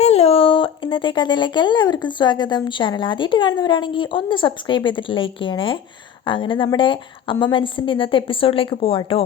Hello, ഇന്നത്തെ കഥയിലേക്ക് എല്ലാവർക്കും സ്വാഗതം. ചാനൽ ആദ്യമായിട്ട് കാണുന്നവരാണെങ്കിൽ ഒന്ന് സബ്സ്ക്രൈബ് ചെയ്തിട്ട് ലൈക്ക് ചെയ്യണേ. അങ്ങനെ നമ്മുടെ അമ്മ മനസ്സിൻ്റെ ഇന്നത്തെ എപ്പിസോഡിലേക്ക് പോവാട്ടോ.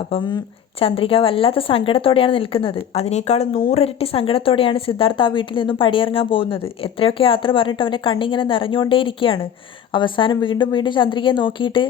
അപ്പം ചന്ദ്രിക വല്ലാത്ത സങ്കടത്തോടെയാണ് നിൽക്കുന്നത്. അതിനേക്കാളും 100 ഇരട്ടി സങ്കടത്തോടെയാണ് സിദ്ധാർത്ഥ ആ വീട്ടിൽ നിന്നും പടിയിറങ്ങാൻ പോകുന്നത്. എത്രയൊക്കെ യാത്ര പറഞ്ഞിട്ട് അവൻ്റെ കണ്ണിങ്ങനെ നിറഞ്ഞുകൊണ്ടേയിരിക്കുകയാണ്. അവസാനം വീണ്ടും വീണ്ടും ചന്ദ്രികയെ നോക്കിയിട്ട്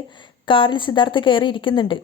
കാറിൽ സിദ്ധാർത്ഥ് കയറി ഇരിക്കുന്നുണ്ട്.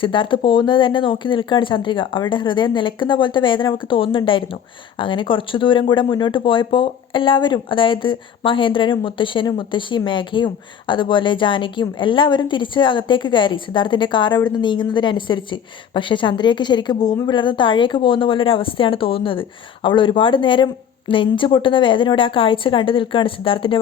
സിദ്ധാർത്ഥ് പോകുന്നത് തന്നെ നോക്കി നിൽക്കുകയാണ് ചന്ദ്രിക. അവളുടെ ഹൃദയം നിലക്കുന്ന പോലത്തെ വേദന അവൾക്ക് തോന്നുന്നുണ്ടായിരുന്നു. അങ്ങനെ കുറച്ചു ദൂരം കൂടെ മുന്നോട്ട് പോയപ്പോൾ എല്ലാവരും, അതായത് മഹേന്ദ്രനും മുത്തശ്ശനും മുത്തശ്ശിയും മേഘയും അതുപോലെ ജാനകിയും എല്ലാവരും തിരിച്ച് അകത്തേക്ക് കയറി സിദ്ധാർത്ഥിൻ്റെ കാർ അവിടുന്ന് നീങ്ങുന്നതിനനുസരിച്ച്. പക്ഷേ ചന്ദ്രികയ്ക്ക് ശരിക്കും ഭൂമി പിളർന്ന് താഴേക്ക് പോകുന്ന പോലെ ഒരു അവസ്ഥയാണ് തോന്നുന്നത്. അവൾ ഒരുപാട് നേരം നെഞ്ചു പൊട്ടുന്ന വേദനയോടെ ആ കാഴ്ച കണ്ടു നിൽക്കുകയാണ്. സിദ്ധാർത്ഥിൻ്റെ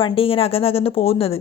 വണ്ടി ഇങ്ങനെ അകന്നകന്ന് പോകുന്നത്.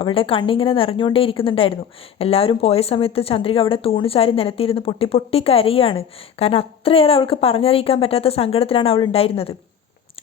അവളുടെ കണ്ണിങ്ങനെ നിറഞ്ഞുകൊണ്ടേ ഇരിക്കുന്നുണ്ടായിരുന്നു. എല്ലാവരും പോയ സമയത്ത് ചന്ദ്രിക അവിടെ തൂണ് ചാരി നിലത്തിയിരുന്ന് പൊട്ടി പൊട്ടി കരയാണ്. കാരണം അത്രയേറെ അവൾക്ക് പറഞ്ഞറിയിക്കാൻ പറ്റാത്ത സങ്കടത്തിലാണ് അവൾ ഉണ്ടായിരുന്നത്.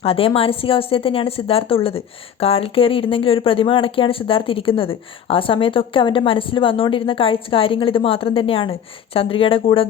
അതേ മാനസികാവസ്ഥയിൽ തന്നെയാണ് സിദ്ധാർത്ഥ ഉള്ളത്. കാറിൽ കയറി ഇരുന്നെങ്കിൽ ഒരു പ്രതിമ കണക്കെയാണ് സിദ്ധാർത്ഥ ഇരിക്കുന്നത്. ആ സമയത്തൊക്കെ അവൻ്റെ മനസ്സിൽ വന്നുകൊണ്ടിരുന്ന കാര്യങ്ങൾ ഇത് മാത്രം തന്നെയാണ്. ചന്ദ്രികയുടെ കൂടെ,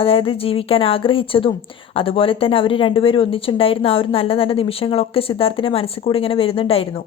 അതായത് ജീവിക്കാൻ ആഗ്രഹിച്ചതും അതുപോലെ തന്നെ അവർ രണ്ടുപേരും ഒന്നിച്ചുണ്ടായിരുന്ന ആ ഒരു നല്ല നല്ല നിമിഷങ്ങളൊക്കെ സിദ്ധാർത്ഥിൻ്റെ മനസ്സിൽ കൂടി ഇങ്ങനെ വരുന്നുണ്ടായിരുന്നു.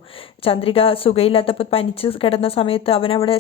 ചന്ദ്രിക സുഖയില്ലാത്തപ്പോൾ പനിച്ച് കിടന്ന സമയത്ത് അവനവിടെ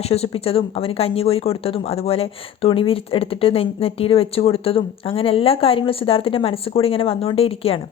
ആശ്വസിപ്പിച്ചതും അവന് കഞ്ഞി കോരി കൊടുത്തതും അതുപോലെ തുണി എടുത്തിട്ട് നെറ്റിയിൽ വെച്ച് കൊടുത്തതും അങ്ങനെ എല്ലാ കാര്യങ്ങളും സിദ്ധാർത്ഥിൻ്റെ മനസ്സിൽ കൂടി ഇങ്ങനെ വന്നുകൊണ്ടേയിരിക്കുകയാണ്.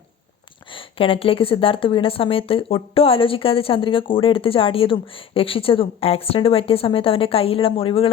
കിണറ്റിലേക്ക് സിദ്ധാർത്ഥ് വീണ സമയത്ത് ഒട്ടും ആലോചിക്കാതെ ചന്ദ്രിക കൂടെ എടുത്ത് ചാടിയതും രക്ഷിച്ചതും, ആക്സിഡൻറ്റ് പറ്റിയ സമയത്ത് അവൻ്റെ കയ്യിലുള്ള മുറിവുകൾ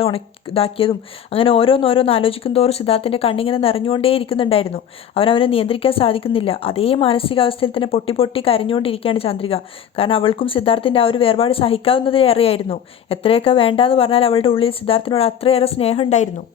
ഇതാക്കിയതും, അങ്ങനെ ഓരോന്നോരോന്ന് ആലോചിക്കും തോറും സിദ്ധാർത്ഥിൻ്റെ കണ്ണിങ്ങനെ നിറഞ്ഞുകൊണ്ടേ ഇരിക്കുന്നുണ്ടായിരുന്നു. അവനെ നിയന്ത്രിക്കാൻ സാധിക്കുന്നില്ല. അതേ മാനസികാവസ്ഥയിൽ തന്നെ പൊട്ടി പൊട്ടി കരഞ്ഞുകൊണ്ടിരിക്കുകയാണ് ചന്ദ്രിക. കാരണം അവൾക്കും സിദ്ധാർത്ഥിൻ്റെ ആ ഒരു വേർപാട് സഹിക്കാവുന്നതിലേറെയായിരുന്നു. എത്രയൊക്കെ വേണ്ടാന്ന് പറഞ്ഞാൽ അവളുടെ ഉള്ളിൽ സിദ്ധാർത്ഥിനോട് അത്രയേറെ സ്നേഹം ഉണ്ടായിരുന്നു.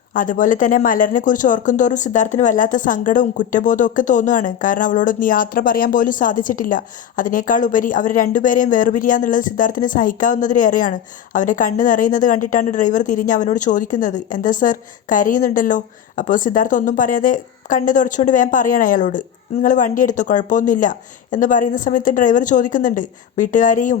അതുപോലെ തന്നെ മലറിനെ കുറിച്ച് ഓർക്കും തോറും സിദ്ധാർത്ഥിന് വല്ലാത്ത സങ്കടവും കുറ്റബോധവും ഒക്കെ തോന്നുകയാണ്. കാരണം അവളോടൊന്ന് യാത്ര പറയാൻ പോലും സാധിച്ചിട്ടില്ല. അതിനേക്കാൾ ഉപരി അവർ രണ്ടുപേരെയും വേർപിരിയാന്നുള്ളത് സിദ്ധാർത്ഥിന് സഹിക്കാവുന്നതിലേറെയാണ്. അവൻ്റെ കണ്ണ് നിറയുന്നത് കണ്ടിട്ടാണ് ഡ്രൈവർ തിരിഞ്ഞ് അവനോട് ചോദിക്കുന്നത്, എന്താ സർ, കരയുന്നുണ്ടല്ലോ? അപ്പോൾ സിദ്ധാർത്ഥ് ഒന്നും പറയാതെ കണ്ണ് തുടച്ചുകൊണ്ട് വേഗം പറയണം അയാളോട്, നിങ്ങൾ വണ്ടി എടുത്തോ, കുഴപ്പമൊന്നുമില്ല എന്ന് പറയുന്ന സമയത്ത് ഡ്രൈവർ ചോദിക്കുന്നുണ്ട്, വീട്ടുകാരെയും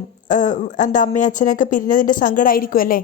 എന്താ അമ്മയും അച്ഛനൊക്കെ പിരിഞ്ഞതിൻ്റെ സങ്കടമായിരിക്കും അല്ലേ?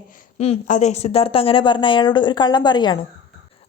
അതെ, സിദ്ധാർത്ഥ് അങ്ങനെ പറഞ്ഞ അയാളോട് ഒരു കള്ളം പറയാണ്.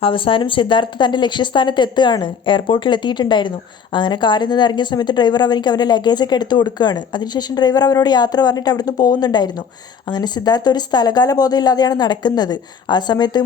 അവസാനം സിദ്ധാർത്ഥ് തൻ്റെ ലക്ഷ്യസ്ഥാനത്ത് എത്തുകയാണ്. എയർപോർട്ടിൽ എത്തിയിട്ടുണ്ടായിരുന്നു. അങ്ങനെ കാറിൽ നിന്ന് ഇറങ്ങിയ സമയത്ത് ഡ്രൈവർ അവനിക്ക് അവൻ്റെ ലഗേജൊക്കെ എടുത്ത് കൊടുക്കുകയാണ്. അതിനുശേഷം ഡ്രൈവർ അവനോട് യാത്ര പറഞ്ഞിട്ട് അവിടുന്ന് പോകുന്നുണ്ടായിരുന്നു. അങ്ങനെ സിദ്ധാർത്ഥ് ഒരു സ്ഥലകാല ബോധമില്ലാതെയാണ് നടക്കുന്നത്. ആ സമയത്ത്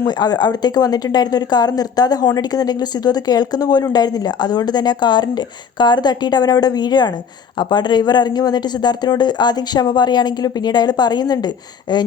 അവിടത്തേക്ക് വന്നിട്ടുണ്ടായിരുന്ന ഒരു കാർ നിർത്താതെ ഹോൺ അടിക്കുന്നുണ്ടെങ്കിലും സിദ്ധു അത് കേൾക്കുന്ന പോലും ഉണ്ടായിരുന്നില്ല. അതുകൊണ്ട് തന്നെ ആ കാർ തട്ടിയിട്ട് അവനവിടെ വീഴുകയാണ്. അപ്പോൾ ആ ഡ്രൈവർ ഇറങ്ങി വന്നിട്ട് സിദ്ധാർത്ഥിനോട് ആദ്യം ക്ഷമ പറയുകയാണെങ്കിലും പിന്നീട് അയാൾ പറയുന്നുണ്ട്,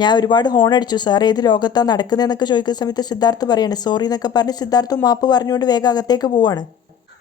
ഞാൻ ഒരുപാട് ഹോൺ അടിച്ചു സാർ, ഏത് ലോകത്താണ് നടക്കുന്നതെന്നൊക്കെ ചോദിക്കുന്ന സമയത്ത് സിദ്ധാർത്ഥ് പറയാണ് സോറി എന്നൊക്കെ പറഞ്ഞ് സിദ്ധാർത്ഥ് മാപ്പ് പറഞ്ഞുകൊണ്ട് വേഗം അകത്തേക്ക് പോവാണ്.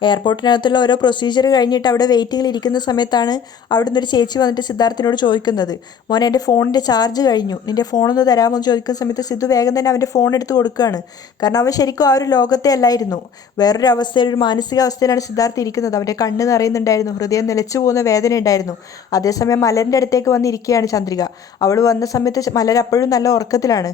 എയർപോർട്ടിനകത്തുള്ള ഓരോ പ്രൊസീജിയർ കഴിഞ്ഞിട്ട് അവിടെ വെയിറ്റിങ്ങിൽ ഇരിക്കുന്ന സമയത്താണ് അവിടെ നിന്നൊരു ചേച്ചി വന്നിട്ട് സിദ്ധാർത്ഥിനോട് ചോദിക്കുന്നത്, മോനെ എൻ്റെ ഫോണിൻ്റെ ചാർജ് കഴിഞ്ഞു, നിൻ്റെ ഫോണൊന്ന് തരാമോ എന്ന് ചോദിക്കുന്ന സമയത്ത് സിദ്ധു വേഗം തന്നെ അവൻ്റെ ഫോൺ എടുത്ത് കൊടുക്കുകയാണ്. കാരണം അവൻ ശരിക്കും ആ ഒരു ലോകത്തെ അല്ലായിരുന്നു. വേറൊരു അവസ്ഥയിൽ, ഒരു മാനസികാവസ്ഥയിലാണ് സിദ്ധാർത്ഥ് ഇരിക്കുന്നത്. അവൻ്റെ കണ്ണ് നിറയുന്നുണ്ടായിരുന്നു, ഹൃദയം നിലച്ചു പോകുന്ന വേദന ഉണ്ടായിരുന്നു. അതേസമയം മലറിൻ്റെ അടുത്തേക്ക് വന്നിരിക്കുകയാണ് ചന്ദ്രിക. അവൾ വന്ന സമയത്ത് മലർ അപ്പോഴും നല്ല ഉറക്കത്തിലാണ്.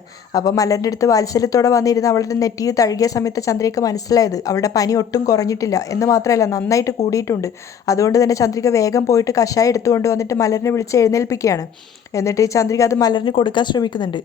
അപ്പോൾ മലറിൻ്റെ അടുത്ത് വാത്സല്യത്തോടെ വന്നിരുന്ന് അവളുടെ നെറ്റിയിൽ തഴുകിയ സമയത്ത് ചന്ദ്രികയ്ക്ക് മനസ്സിലായത് അവളുടെ പനി ഒട്ടും കുറഞ്ഞിട്ടില്ല എന്ന് മാത്രമല്ല, നന്നായിട്ട് കൂടിയിട്ടുണ്ട്. അതുകൊണ്ട് തന്നെ ചന്ദ്രിക വേഗം പോയിട്ട് കഷായം എടുത്തുകൊണ്ട് വന്നിട്ട് മലറിനെ വിളിച്ച് എഴുന്നേൽപ്പിക്കുകയാണ്. എന്നിട്ട് ചന്ദ്രിക അത് മലറിന് കൊടുക്കാൻ ശ്രമിക്കുന്നുണ്ട്.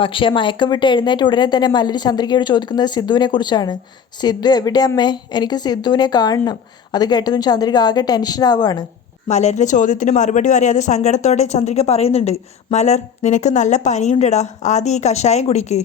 പക്ഷേ മയക്കം വിട്ട് എഴുന്നേറ്റ് ഉടനെ തന്നെ മലര് ചന്ദ്രികയോട് ചോദിക്കുന്നത് സിദ്ധുവിനെ കുറിച്ചാണ്. സിദ്ധു എവിടെ അമ്മേ? എനിക്ക് സിദ്ധുവിനെ കാണണം. അത് കേട്ടതും ചന്ദ്രിക ആകെ ടെൻഷനാവുകയാണ്. മലരിൻ്റെ ചോദ്യത്തിന് മറുപടി പറയാതെ സങ്കടത്തോടെ ചന്ദ്രിക പറയുന്നുണ്ട്, മലർ, നിനക്ക് നല്ല പനിയുണ്ടടാ, ആദ്യം ഈ കഷായം കുടിക്ക്.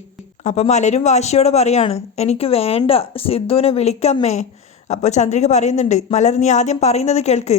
അപ്പം മലരും വാശിയോടെ പറയാണ്, എനിക്ക് വേണ്ട, സിദ്ധുവിനെ വിളിക്കമ്മേ. അപ്പോൾ ചന്ദ്രിക പറയുന്നുണ്ട്, മലർ നീ ആദ്യം പറയുന്നത് കേൾക്ക്.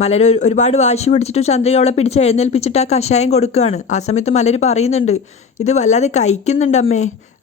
മലർ ഒരുപാട് വാശി പിടിച്ചിട്ട് ചന്ദ്രിക അവളെ പിടിച്ച് എഴുന്നേൽപ്പിച്ചിട്ട് ആ കഷായം കൊടുക്കുകയാണ്. ആ സമയത്ത് മലർ പറയുന്നുണ്ട്, ഇത് വല്ലാതെ കഴിക്കുന്നുണ്ട് അമ്മേ,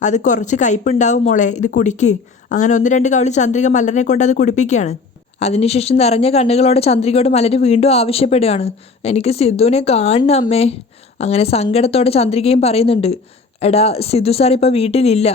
അത് കുറച്ച് കയ്പുണ്ടാവും മോളെ, ഇത് കുടിക്ക്. അങ്ങനെ 1-2 കവളി ചന്ദ്രിക മലറിനെ കൊണ്ട് അത് കുടിപ്പിക്കുകയാണ്. അതിനുശേഷം നിറഞ്ഞ കണ്ണുകളോടെ ചന്ദ്രികയോട് മലര് വീണ്ടും ആവശ്യപ്പെടുകയാണ്, എനിക്ക് സിദ്ധുവിനെ കാണണം അമ്മേ. അങ്ങനെ സങ്കടത്തോടെ ചന്ദ്രികയും പറയുന്നുണ്ട്, എടാ സിദ്ധു സാർ ഇപ്പോൾ വീട്ടിലില്ല.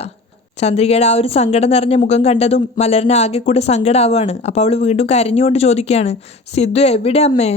ചന്ദ്രികയുടെ ആ ഒരു സങ്കടം നിറഞ്ഞ മുഖം കണ്ടതും മലറിന് ആകെ കൂടെ സങ്കടമാവാണ്. അപ്പോൾ അവൾ വീണ്ടും കരഞ്ഞുകൊണ്ട് ചോദിക്കുകയാണ്, സിദ്ധു എവിടെ അമ്മേ?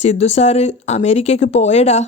സിദ്ധു സാറ് അമേരിക്കയ്ക്ക് പോയടാ.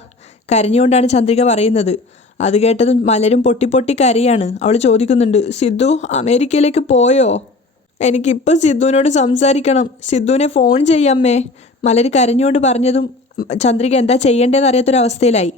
കരഞ്ഞുകൊണ്ടാണ് ചന്ദ്രിക പറയുന്നത്. അത് കേട്ടതും മലരും പൊട്ടി പൊട്ടി കരയാണ്. അവൾ ചോദിക്കുന്നുണ്ട്, സിദ്ധു അമേരിക്കയിലേക്ക് പോയോ? എനിക്കിപ്പോൾ സിദ്ധുവിനോട് സംസാരിക്കണം, സിദ്ധുവിനെ ഫോൺ ചെയ്യാമ്മേ. മലര് കരഞ്ഞുകൊണ്ട് പറഞ്ഞതും ചന്ദ്രിക എന്താ ചെയ്യേണ്ടതെന്ന് അറിയാത്തൊരവസ്ഥയിലായി.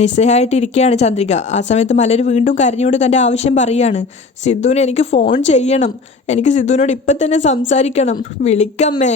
നിസ്സഹായിട്ടിരിക്കുകയാണ് ചന്ദ്രിക. ആ സമയത്ത് മലര് വീണ്ടും കരഞ്ഞുകൊണ്ട് തൻ്റെ ആവശ്യം പറയുകയാണ്, സിദ്ധുവിനെ എനിക്ക് ഫോൺ ചെയ്യണം, എനിക്ക് സിദ്ധുവിനോട് ഇപ്പം തന്നെ സംസാരിക്കണം, വിളിക്കമ്മേ.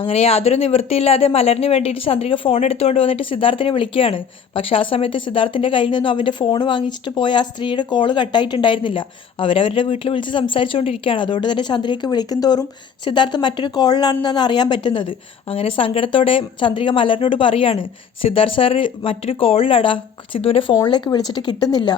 അങ്ങനെ യാതൊരു നിവൃത്തിയില്ലാതെ മലറിന് വേണ്ടിയിട്ട് ചന്ദ്രിക ഫോൺ എടുത്തുകൊണ്ട് വന്നിട്ട് സിദ്ധാർത്ഥിനെ വിളിക്കുകയാണ്. പക്ഷേ ആ സമയത്ത് സിദ്ധാർത്ഥിൻ്റെ കയ്യിൽ നിന്നും അവൻ്റെ ഫോൺ വാങ്ങിച്ചിട്ട് പോയ ആ സ്ത്രീയുടെ കോള് കട്ടായിട്ടുണ്ടായിരുന്നില്ല. അവരവരുടെ വീട്ടിൽ വിളിച്ച് സംസാരിച്ചുകൊണ്ടിരിക്കുകയാണ്. അതുകൊണ്ട് തന്നെ ചന്ദ്രികയ്ക്ക് വിളിക്കും തോറും സിദ്ധാർത്ഥ് മറ്റൊരു കോളിലാണെന്നാണ് അറിയാൻ പറ്റുന്നത്. അങ്ങനെ സങ്കടത്തോടെ ചന്ദ്രിക മലറിനോട് പറയാണ്, സിദ്ധാർത്ഥ് സാർ മറ്റൊരു കോളിലാടാ, സിദ്ധുവിൻ്റെ ഫോണിലേക്ക് വിളിച്ചിട്ട് കിട്ടുന്നില്ല.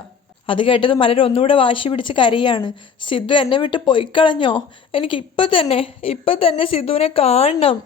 അത് കേട്ടത് മലർ ഒന്നുകൂടെ വാശി പിടിച്ച് കരയാണ്. സിദ്ധു എന്നെ വിട്ട് പൊയ്ക്കളഞ്ഞോ? എനിക്ക് ഇപ്പം തന്നെ സിദ്ധുവിനെ കാണണം.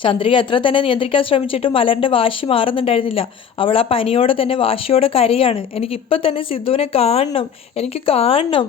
ചന്ദ്രിക എത്ര തന്നെ നിയന്ത്രിക്കാൻ ശ്രമിച്ചിട്ടും മലറിൻ്റെ വാശി മാറുന്നുണ്ടായിരുന്നില്ല. അവൾ ആ പനിയോടെ തന്നെ വാശിയോടെ കരയാണ്. എനിക്കിപ്പം തന്നെ സിദ്ധുവിനെ കാണണം, എനിക്ക് കാണണം.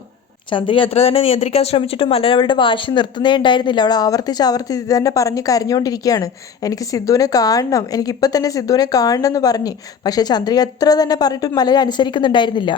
ചന്ദ്രിക എത്ര തന്നെ നിയന്ത്രിക്കാൻ ശ്രമിച്ചിട്ടും മലർ അവളുടെ വാശി നിർത്തുന്നേ ഉണ്ടായിരുന്നില്ല. അവൾ ആവർത്തിച്ച് ഇത് തന്നെ പറഞ്ഞ് കരഞ്ഞുകൊണ്ടിരിക്കുകയാണ്. എനിക്ക് സിദ്ധുവിനെ കാണണം, എനിക്കിപ്പം തന്നെ സിദ്ധുവിനെ കാണണം എന്ന് പറഞ്ഞ്. പക്ഷേ ചന്ദ്രിക എത്ര തന്നെ പറഞ്ഞിട്ടും മലർ അനുസരിക്കുന്നുണ്ടായിരുന്നില്ല.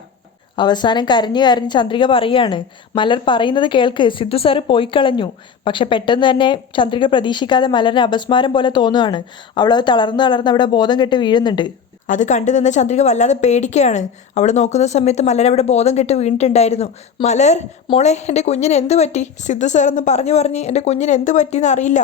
അവസാനം കരഞ്ഞ് ചന്ദ്രിക പറയാണ്, മലർ പറയുന്നത് കേൾക്ക്, സിദ്ധു സാറ് പോയിക്കളഞ്ഞു. പക്ഷെ പെട്ടെന്ന് തന്നെ ചന്ദ്രിക പ്രതീക്ഷിക്കാതെ മലറിന് അപസ്മാരം പോലെ തോന്നുകയാണ്. അവൾ തളർന്ന് അവിടെ ബോധം കെട്ട് വീഴുന്നുണ്ട്. അത് കണ്ടു നിന്ന് ചന്ദ്രിക വല്ലാതെ പേടിക്കുകയാണ്. അവൾ നോക്കുന്ന സമയത്ത് മലർ അവിടെ ബോധം കെട്ട് വീണിട്ടുണ്ടായിരുന്നു. മലർ മോളെ, എൻ്റെ കുഞ്ഞിന് എന്ത് പറ്റി? സിദ്ധു സാറെന്ന് പറഞ്ഞ് എൻ്റെ കുഞ്ഞിന് എന്ത് പറ്റിയെന്ന് അറിയില്ല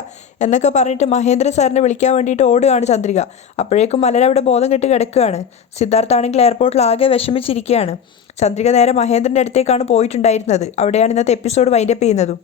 എന്നൊക്കെ പറഞ്ഞിട്ട് മഹേന്ദ്ര സാറിനെ വിളിക്കാൻ വേണ്ടിയിട്ട് ഓടുകയാണ് ചന്ദ്രിക. അപ്പോഴേക്കും മലർ അവിടെ ബോധം കെട്ട് കിടക്കുകയാണ്. സിദ്ധാർത്ഥാണെങ്കിൽ എയർപോർട്ടിൽ ആകെ വിഷമിച്ചിരിക്കുകയാണ്. ചന്ദ്രിക നേരെ മഹേന്ദ്രൻ്റെ അടുത്തേക്കാണ് പോയിട്ടുണ്ടായിരുന്നത്. അവിടെയാണ് ഇന്നത്തെ എപ്പിസോഡ് വൈൻഡപ്പ് ചെയ്യുന്നതും.